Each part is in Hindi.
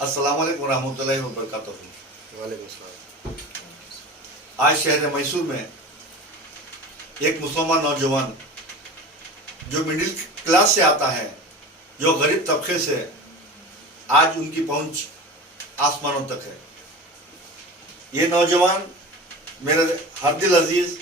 अस्सलाम वालेकुम रहमतुल्लाहि व बरकातहू। वालेकुम सलाम। आज शहर मैसूर में एक मुसलमान नौजवान जो मिडिल क्लास से आता है, जो गरीब तबके से, आज उनकी पहुंच आसमानों तक है। ये नौजवान मेरे हर दिल अजीज,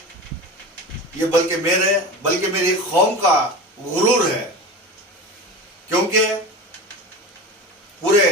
ये बल्कि मेरी कौम का गुरूर है, क्योंकि पूरे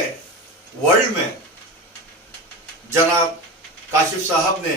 वर्ल्ड में जनाब काशिफ साहब ने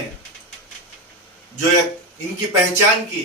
जो एक इनकी पहचान की,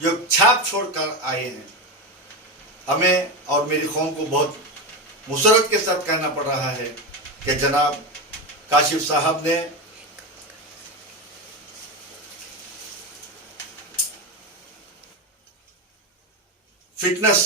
जो छाप छोड़कर आए हैं, हमें और मेरी कौम को बहुत मुसरत के साथ कहना पड़ रहा है कि जनाब काशिफ साहब ने fitness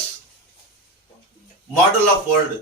model of world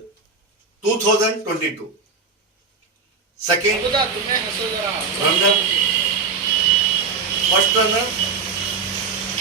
2022 second runner, first runner,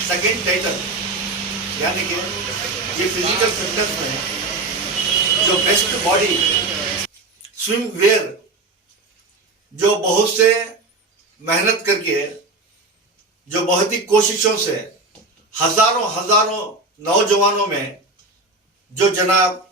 second title, यानी कि ये फिजिकल फिटनेस में जो बेस्ट बॉडी स्विम वेयर, जो बहुत से मेहनत करके, जो बहुत ही कोशिशों से हजारों नौजवानों में जो जनाब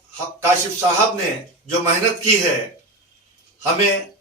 काशिफ साहब ने जो मेहनत की है, हमें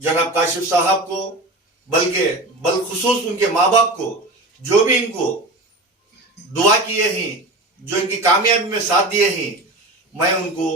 जनाब काशिफ साहब को बलखुसूस उनके माँ बाप को, जो भी इनको दुआ किए हैं, जो इनकी कामयाबी में साथ दिए हैं, मैं उनको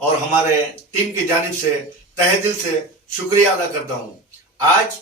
और हमारे टीम की जानिब से तहे दिल से शुक्रिया अदा करता हूँ। आज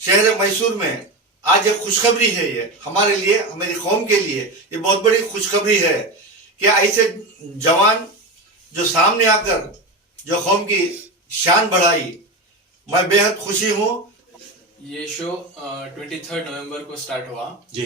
शहर मैसूर में आज एक खुशखबरी है, ये हमारे लिए, हमारी कौम के लिए ये बहुत बड़ी खुशखबरी है कि ऐसे जवान जो सामने आकर जो कौम की शान बढ़ाई, मैं बेहद खुशी हूँ। ये शो 23 नवंबर को स्टार्ट हुआ जी।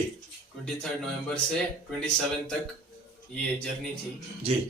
23 नवंबर से 27 तक ये जर्नी थी जी,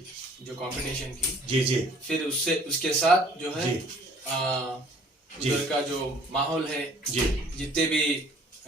जो कंपटीशन की। जी जी। फिर उसके साथ जो है जी। उधर का जो माहौल है, जी। जितने भी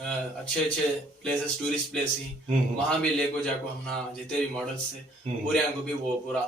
अच्छे प्लेसेस, टूरिस्ट प्लेस ही, वहां भी लेको जाको हमना जितने भी मॉडल्स थे पूरे को भी वो पूरा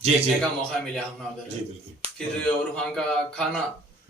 देखने का मौका मिला हमना उधर। जी बिल्कुल। फिर और वहाँ का खाना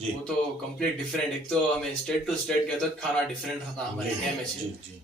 वो तो कंप्लीट डिफरेंट। एक तो हमें स्टेट टू स्टेट गया तो खाना डिफरेंट था हमारे इंडिया में से।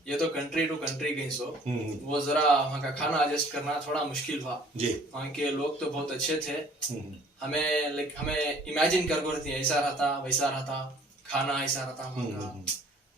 ये तो कंट्री टू कंट्री गई, सो वो जरा वहाँ का खाना एडजस्ट करना थोड़ा मुश्किल था। वहाँ के लोग तो बहुत अच्छे थे, हमें इमेजिन कर रही थी ऐसा रहता वैसा रहता, खाना ऐसा रहता वहाँ का,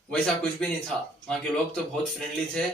वैसा कुछ भी नहीं था। वहाँ के लोग तो बहुत फ्रेंडली थे।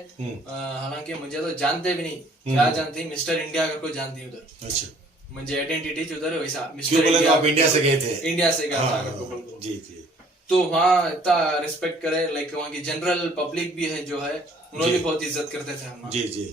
हालांकि मुझे तो जानते भी नहीं, क्या जानते, मिस्टर इंडिया करके जानती उधर। अच्छा। मुझे आइडेंटिटी उधर वैसा मिस्टर इंडिया। आप इंडिया से गए थे? इंडिया से गया था। जी जी। तो वहाँ इतना रिस्पेक्ट करे, लाइक वहाँ की जनरल पब्लिक भी है जो है, उन्होंने भी बहुत इज्जत करते थे हम। जी जी।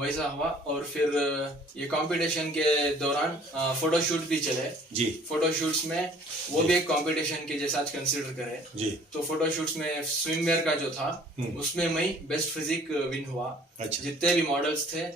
वैसा हुआ। और फिर ये कंपटीशन के दौरान फोटोशूट भी चले जी। फोटोशूट्स में वो भी एक कंपटीशन के जैसा कंसीडर करे जी। तो फोटोशूट्स में स्विम वेयर का जो था, उसमें मैं बेस्ट फिजिक विन हुआ। अच्छा। जितने भी मॉडल्स थे,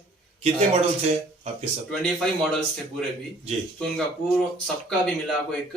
कितने मॉडल थे आपके सब? 25 मॉडल्स थे पूरे भी जी। तो उनका पूरा सबका भी मिला को एक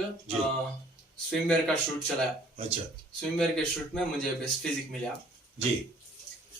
स्विम वेयर का शूट चलाया। अच्छा। स्विम वेयर के शूट में मुझे बेस्ट फिजिक मिला जी।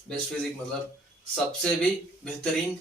बेस्ट फिजिक मतलब सबसे भी बेहतरीन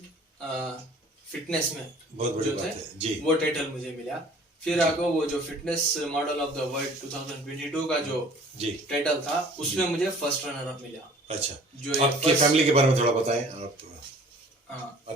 फिटनेस में बहुत बड़ी बात है जी। वो टाइटल मुझे मिला। फिर आगे वो जो fitness model of the world 2022 का जो टाइटल था, उसमें मुझे फर्स्ट रनर अप मिला। अच्छा। जो आपकी फैमिली के बारे में थोड़ा बताएं आप।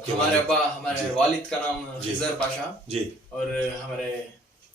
हमारे वालिद का नाम खिजर पाशा जी, और हमारे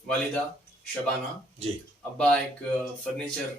वालिदा शबाना जी। अब्बा एक फर्नीचर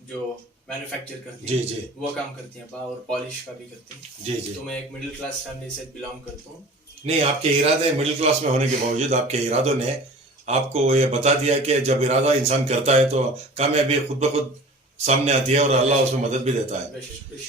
जो मैन्युफैक्चर करती जी है जी, वो काम करती है, और पॉलिश का भी करती है जी जी। तो मैं एक मिडिल क्लास फैमिली से बिलोंग करता हूँ। नहीं, आपके इरादे मिडिल क्लास में होने के बावजूद आपके इरादों ने आपको ये बता दिया कि जब इरादा इंसान करता है तो कामयाबी खुद ब खुद सामने आती है और अल्लाह उसमें मदद भी देता है।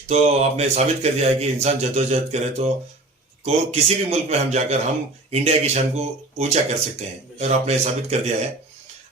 तो आपने साबित कर दिया है कि इंसान जद्दोजहद करे तो किसी भी मुल्क में हम जाकर हम इंडिया की शान को ऊंचा कर सकते हैं, और आपने साबित कर दिया है।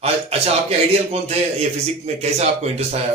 अच्छा, आपके आइडियल कौन थे ये फिजिक में? कैसा आपको इंटरेस्ट आया?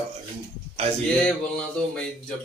ये बोलना तो मैं जब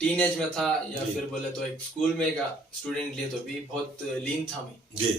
टीन एज में था, या फिर बोले तो एक स्कूल में का स्टूडेंट लिए तो भी बहुत लीन था मैं जी।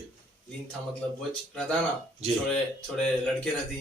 लीन था मतलब वो रहता ना, थोड़े लड़के रहती,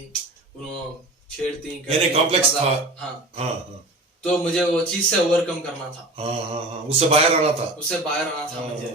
उन्होंने छेड़ती, कॉम्प्लेक्स था। हाँ। तो मुझे वो चीज से ओवरकम करना था। उससे बाहर आना था। मुझे।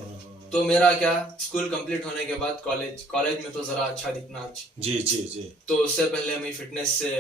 तो मेरा क्या स्कूल कंप्लीट होने के बाद कॉलेज में तो जरा अच्छा दिखना अच्छी। जी जी जी। तो उससे पहले हमें फिटनेस से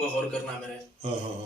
गौर करना मेरे।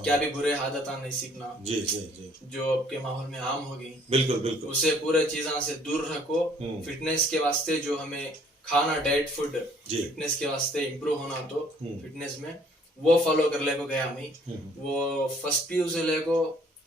क्या भी बुरे आदत नहीं सीखना। जी जी जी। जो आपके माहौल में आम होगी, बिल्कुल बिल्कुल। उसे पूरे चीजों से दूर रखो। फिटनेस के वास्ते जो हमें खाना, डाइट फूड फिटनेस के वास्ते इम्प्रूव होना, तो फिटनेस में वो फॉलो कर ले को गया मैं। वो फर्स्ट पीयू से लेको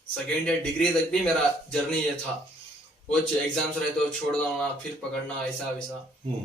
सेकेंड ईयर डिग्री तक भी मेरा जर्नी ये था। वो एग्जाम्स रहे तो छोड़ देना, फिर पकड़ना, ऐसा वैसा।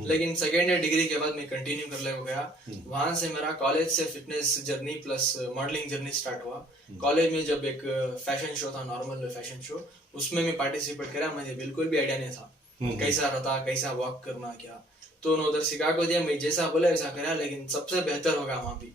लेकिन सेकेंड ईयर डिग्री के बाद मैं कंटिन्यू कर ले को गया। वहां से मेरा कॉलेज से fitness journey plus modelling journey start हुआ। कॉलेज में जब एक फैशन शो था, नॉर्मल फैशन शो, उसमें मैं पार्टिसिपेट करा। मुझे बिल्कुल भी आइडिया नहीं था कैसा रहता, कैसा वॉक करना, क्या। तो उन्होंने उधर सिखा को दिया, मैं जैसा बोला वैसा करा। लेकिन सबसे बेहतर होगा वहां भी,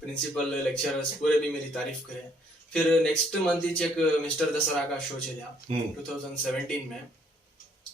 प्रिंसिपल लेक्चरर्स पूरे भी मेरी तारीफ करें। फिर नेक्स्ट मंथ ही एक मिस्टर दसरा का शो चला 2017 में।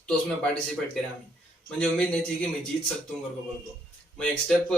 तो उसमें पार्टिसिपेट करा मैं। मुझे उम्मीद नहीं थी कि मैं जीत सकता हूँ करको बोल को। मैं एक स्टेप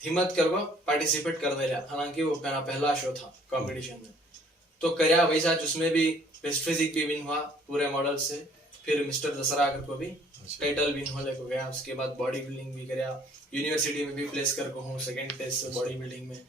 हिम्मत करको पार्टिसिपेट कर दे रहा। हालांकि वो मेरा पहला शो था कंपटीशन में। तो करा वैसा, जिसमें भी बेस्ट फिजिक भी विन हुआ पूरे मॉडल से। फिर मिस्टर दसरा को भी टाइटल विन होने को गया। उसके बाद बॉडी बिल्डिंग भी करा, यूनिवर्सिटी में भी प्लेस कर को हूँ सेकेंड प्लेस बॉडी बिल्डिंग में।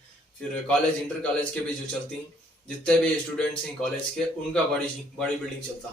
फिर कॉलेज, इंटर कॉलेज के भी जो चलती, जितने भी स्टूडेंट्स हैं कॉलेज के, उनका बॉडी बिल्डिंग चलता।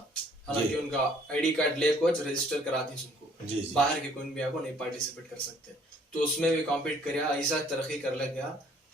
हालांकि उनका आईडी कार्ड ले कोच रजिस्टर कराती उनको। बाहर के कोई भी आपको नहीं पार्टिसिपेट कर सकते। तो उसमें भी कॉम्पीट करया, ऐसा तरक्की कर लग गया।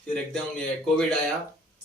फिर एकदम ये कोविड आया।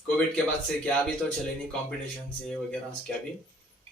कोविड के बाद से क्या भी तो चले नहीं कॉम्पिटिशन से वगैरह से क्या भी।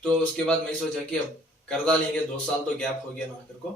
तो उसके बाद मैं सोचा कि अब कर डालेंगे, 2 साल तो गैप हो गया ना कर को।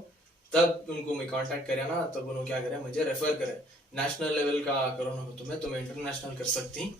तब उनको मैं कांटेक्ट करे ना, तब उन्होंने क्या करे, मुझे रेफर करे नेशनल लेवल का करो ना तुम्हें इंटरनेशनल कर सकती,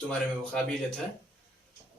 तुम्हारे में वो काबिलियत है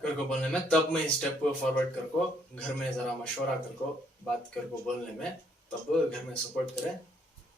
कर को बोलने में। तब मैं स्टेप फॉरवर्ड कर को घर में जरा मशवरा कर को बात कर को बोलने में, तब घर में सपोर्ट करे।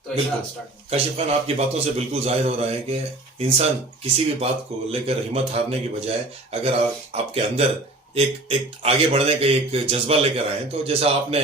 तो ऐसा स्टार्ट हुआ। काशिफ खान, आपकी बातों से बिल्कुल जाहिर हो रहा है कि इंसान किसी भी बात को लेकर हिम्मत हारने की बजाय अगर आपके अंदर एक आगे बढ़ने का एक जज्बा लेकर आए, तो जैसा आपने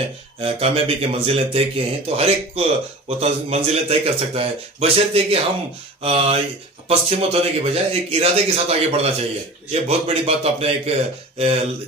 कामयाबी के मंजिलें तय किए हैं, तो हर एक वो मंजिलें तय कर सकता है, बशर्ते कि हम पश्चिमत होने के बजाय एक इरादे के साथ आगे बढ़ना चाहिए। ये बहुत बड़ी बात आपने एक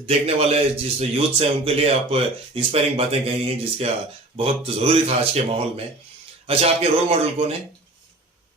देखने वाले जिस यूथ हैं उनके लिए आप इंस्पायरिंग बातें कही हैं, जिसका बहुत ज़रूरी था आज के माहौल में। अच्छा, आपके रोल मॉडल कौन है?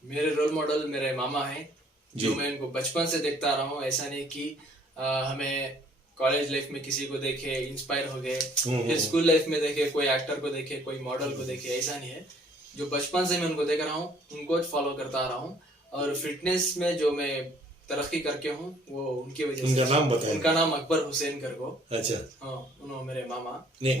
मेरे रोल मॉडल मेरे मामा हैं, जो मैं इनको बचपन से देखता रहा हूँ। ऐसा नहीं कि हमें कॉलेज लाइफ में किसी को देखे इंस्पायर हो गए, फिर स्कूल लाइफ में देखे कोई एक्टर को देखे, कोई मॉडल को देखे, ऐसा नहीं है। जो बचपन से मैं उनको देख रहा हूँ, उनको फॉलो करता आ रहा हूँ। और फिटनेस में जो मैं तरक्की करके हूँ वो उनकी वजह से। उनका नाम बताएं। उनका नाम अकबर हुसैन करको। अच्छा। हाँ, उन्होंने मेरे मामा। नहीं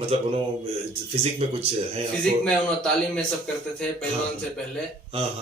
मतलब उन्होंने फिजिक में कुछ है? फिजिक में उन्होंने तालीम में सब करते थे पहलवान से पहले।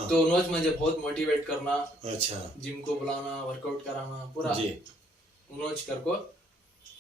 तो उन्होंने मुझे बहुत मोटिवेट करना। अच्छा। जिम को बुलाना, वर्कआउट कराना, पूरा उन्होंने करको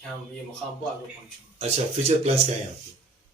हम ये मुकाम को आगे पहुंचे। अच्छा, फ्यूचर प्लान्स क्या हैं आपके?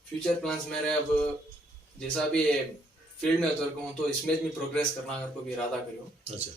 फ्यूचर प्लान्स मेरे अब जैसा भी फील्ड में उतर हूँ, तो इसमें भी प्रोग्रेस करना अगर को भी इरादा करो। अच्छा।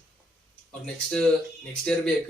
और नेक्स्ट ईयर भी एक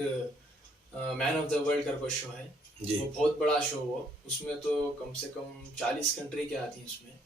मैन ऑफ द वर्ल्ड का शो है। वो बहुत बड़ा शो हो, उसमें तो कम से कम 40 कंट्री के आती हैं। उसमें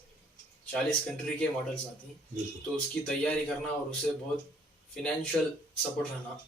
40 कंट्री के मॉडल्स आती हैं। तो उसकी तैयारी करना और उसे बहुत फिनेंशियल सपोर्ट रहना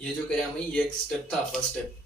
ये जो करें हमें, ये एक स्टेप था, फर्स्ट स्टेप।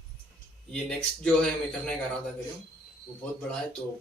ये नेक्स्ट जो है मैं करने का इरादा कर रहा हूँ, वो बहुत बड़ा है। तो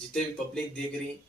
जितने भी पब्लिक देख रही,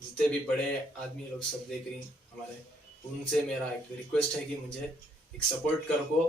जितने भी बड़े आदमी लोग सब देख रही हमारे, उनसे मेरा एक रिक्वेस्ट है कि मुझे एक सपोर्ट कर को,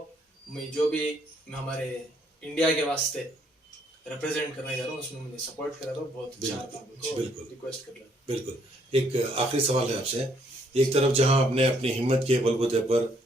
मैं जो भी मैं हमारे इंडिया के वास्ते रिप्रेजेंट करने जा रहा हूँ, उसमें मुझे सपोर्ट करा तो बहुत अच्छा रिक्वेस्ट कर रहा हूँ। बिल्कुल। एक आखिरी सवाल है आपसे। एक तरफ जहाँ आपने अपनी हिम्मत के बलबूते पर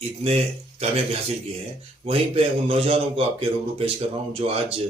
इतने कामयाबी हासिल की है, वहीं पे उन नौजवानों को आपके रूबरू पेश कर रहा हूँ जो आज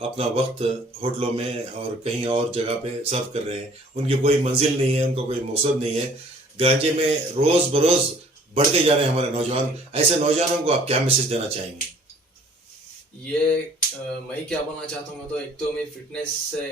अपना वक्त होटलों में और कहीं और जगह पे सर्व कर रहे हैं। उनकी कोई मंजिल नहीं है, उनका कोई मकसद नहीं है, गांजे में रोज बरोज बढ़ते जा रहे हैं हमारे नौजवान। ऐसे नौजवानों को आप क्या मैसेज देना चाहेंगे? ये मैं क्या बोलना चाहता हूँ, तो एक तो मैं फिटनेस से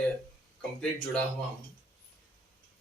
कंप्लीट जुड़ा हुआ हूँ।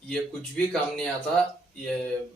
ये कुछ भी काम नहीं आता, ये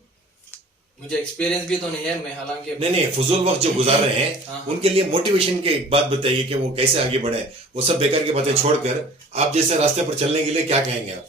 मुझे एक्सपीरियंस भी तो नहीं है। मैं हालांकि नहीं फुजूल वक्त जो गुजार रहे हैं उनके लिए मोटिवेशन की एक बात बताइए कि वो कैसे आगे बढ़े। वो सब बेकार की बातें छोड़कर आप जैसे रास्ते पर चलने के लिए क्या कहेंगे आप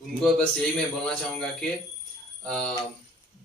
उनको? बस यही मैं बोलना चाहूंगा कि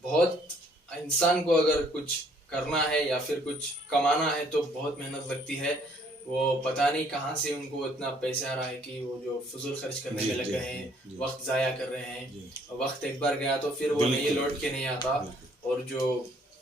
बहुत इंसान को अगर कुछ करना है या फिर कुछ कमाना है तो बहुत मेहनत लगती है। वो पता नहीं कहाँ से उनको इतना पैसे आ रहा है कि वो जो फजूल खर्च करने में लग गए हैं, वक्त जाया कर रहे हैं। वक्त एक बार गया तो फिर वो नहीं लौट के नहीं आता। और जो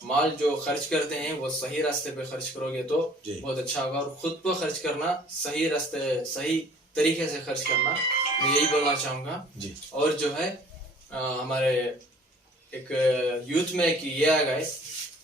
माल जो खर्च करते हैं वो सही रास्ते पे खर्च करोगे तो बहुत अच्छा होगा। और खुद पर खर्च करना, सही रास्ते सही तरीके से खर्च करना, मैं यही बोलना चाहूंगा। और जो है हमारे एक यूथ में कि ये आ गए,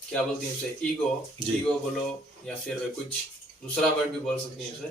क्या बोलते हैं उसे, ईगो बोलो या फिर कुछ दूसरा वर्ड भी बोल सकते हैं उसे।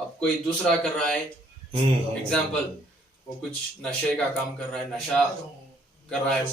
अब कोई दूसरा कर रहा है, एग्जाम्पल वो कुछ नशे का काम कर रहा है, नशा कर रहा है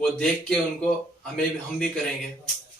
वो देख के उनको हम भी करेंगे,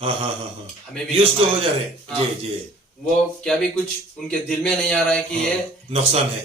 हमें भी यूज्ड हो जा रहे हैं। जी वो क्या भी कुछ उनके दिल में नहीं आ रहा है कि ये नुकसान है।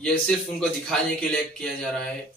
ये सिर्फ उनको दिखाने के लिए किया जा रहा है।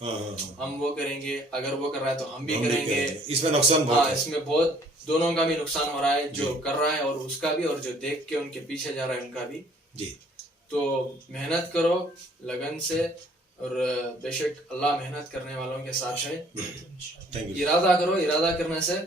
हम वो करेंगे, अगर वो कर रहा है तो हम भी करेंगे। इसमें नुकसान बहुत है। इसमें बहुत दोनों का भी नुकसान हो रहा है, जो कर रहा है और उसका भी, और जो देख के उनके पीछे जा रहा है उनका भी। तो मेहनत करो लगन से, और बेशक अल्लाह मेहनत करने वालों के साथ है। इरादा करो, इरादा करने से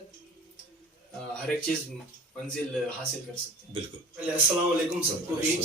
हर एक चीज मंजिल हासिल कर सकते हैं। बिल्कुल। पहले अस्सलाम वालेकुम सबको भी।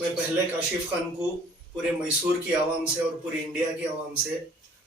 मैं पहले काशिफ खान को पूरे मैसूर की आवाम से और पूरे इंडिया की आवाम से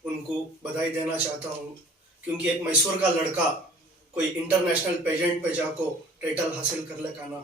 उनको बधाई देना चाहता हूँ, क्योंकि एक मैसूर का लड़का कोई इंटरनेशनल पेजेंट पे जाको टाइटल हासिल कर ले पाना,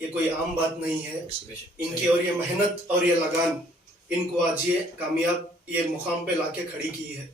ये कोई आम बात नहीं है। इनकी और ये मेहनत और ये लगान इनको आज ये कामयाब ये मुकाम पे लाके खड़ी की है।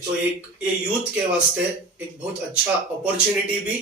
तो एक ये यूथ के वास्ते एक बहुत अच्छा अपॉर्चुनिटी भी,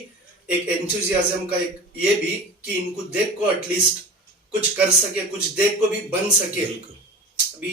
एक एंथुजियाज्म का एक ये भी कि इनको देख को एटलीस्ट कुछ कर सके, कुछ देख को भी बन सके। अभी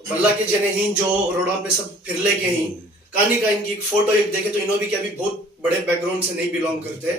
बल्ला के जने ही जो रोडा पे सब फिरले के ही कहानी का इनकी एक फोटो एक देखे तो इन्हों भी क्या भी बहुत बड़े बैकग्राउंड से नहीं बिलोंग करते,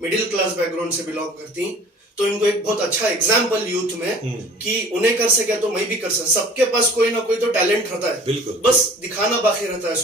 मिडिल क्लास बैकग्राउंड से बिलोंग करती। तो इनको एक बहुत अच्छा एग्जाम्पल यूथ में कि उन्हें कर सके तो मैं भी कर सकता। सबके पास कोई ना कोई तो टैलेंट रहता है, बस दिखाना बाकी रहता है।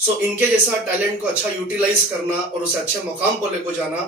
सो इनके जैसा टैलेंट को अच्छा यूटिलाइज करना और उसे अच्छे मुकाम पर लेकर जाना,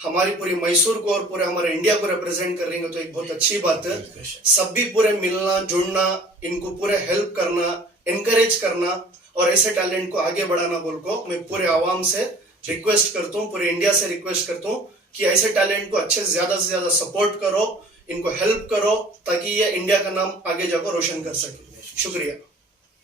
हमारी पूरी मैसूर को और पूरे हमारे इंडिया को रिप्रेजेंट कर रही है, तो एक बहुत अच्छी बात है। सब भी पूरे मिलना जुड़ना, इनको पूरे हेल्प करना, एनकरेज करना और ऐसे टैलेंट को आगे बढ़ाना बोल को मैं पूरे आवाम से रिक्वेस्ट करता हूँ, पूरे इंडिया से रिक्वेस्ट करता हूँ कि ऐसे टैलेंट को अच्छे से ज्यादा सपोर्ट करो, इनको हेल्प करो, ताकि ये इंडिया का नाम आगे जाकर रोशन कर सके। शुक्रिया।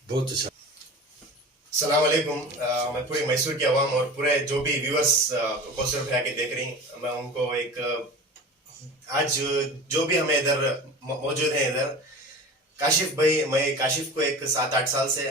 बहुत अच्छा। अस्सलाम वालेकुम। मैं पूरे मैसूर की आवाम और पूरे जो भी व्यूअर्स कौशल भैया के देख रही, मैं उनको एक आज जो भी हमें इधर मौजूद है, इधर काशिफ भाई, मैं काशिफ को एक 7-8 साल से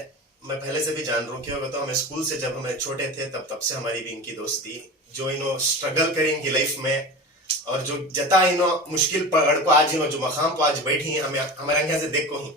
मैं पहले से भी जान रहा हूँ। क्यों होगा तो हमें स्कूल से जब हमें छोटे थे तब से हमारी भी इनकी दोस्ती, जो इन्हों स्ट्रगल करी इनकी लाइफ में और जो जता इन्हों मुश्किल पकड़ को आज इन्हों जो मकाम को आज बैठी हैं, हमें हमारे अंगें से देख को ही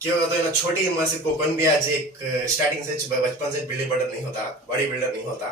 क्यों होगा तो इन्हों छोटी उम्र से कोकन भी आज एक स्टार्टिंग से बचपन से बॉडी बिल्डर नहीं होता।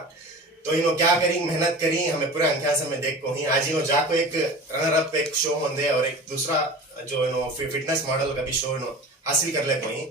तो इन्हों क्या करी, मेहनत करी, हमें पूरे अंगें से मैं देख को ही आज इन्हों जाको एक रनर अप एक शो होंगे और एक दूसरा जो इन्हों फिटनेस मॉडल का भी शो इन्हों हासिल कर ले को ही।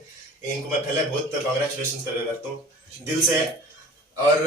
इनको मैं पहले बहुत कांग्रेचुलेशन करता हूँ दिल से। और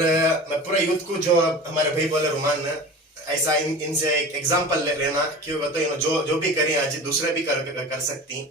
मैं पूरे यूथ को जो हमारे भाई बोले रुमान, ऐसा इनसे एक एग्जाम्पल लेना। क्यों बोलते इन्हों जो भी करें आज दूसरे भी कर सकती।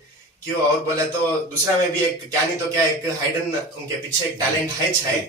क्यों और बोले तो दूसरा में भी एक क्या नहीं तो क्या एक हाइडन उनके पीछे एक टैलेंट है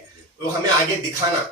वो हमें आगे दिखाना।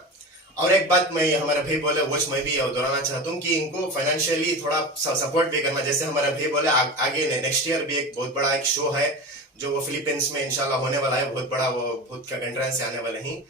और एक बात मैं हमारे भाई बोले वो मैं भी दोहराना चाहता हूँ कि इनको फाइनेंशियली थोड़ा सपोर्ट भी करना। जैसे हमारे भाई बोले आगे नेक्स्ट ईयर भी एक बहुत बड़ा एक शो है जो वो फिलीपींस में इंशाल्लाह होने वाला है, बहुत बड़ा, वो बहुत का कंट्रेंस से आने वाले हैं।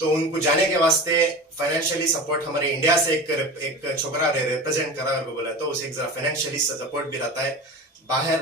तो उनको जाने के वास्ते फाइनेंशियली सपोर्ट हमारे इंडिया से एक छोकरा रिप्रेजेंट करा बोला तो उसे जरा फाइनेंशियली सपोर्ट भी रहता है। बाहर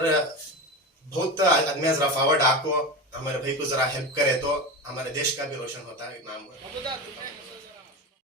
बहुत आदमी जरा फॉरवर्ड आको हमारे भाई को जरा हेल्प करे तो हमारे देश का भी रोशन होता है, नाम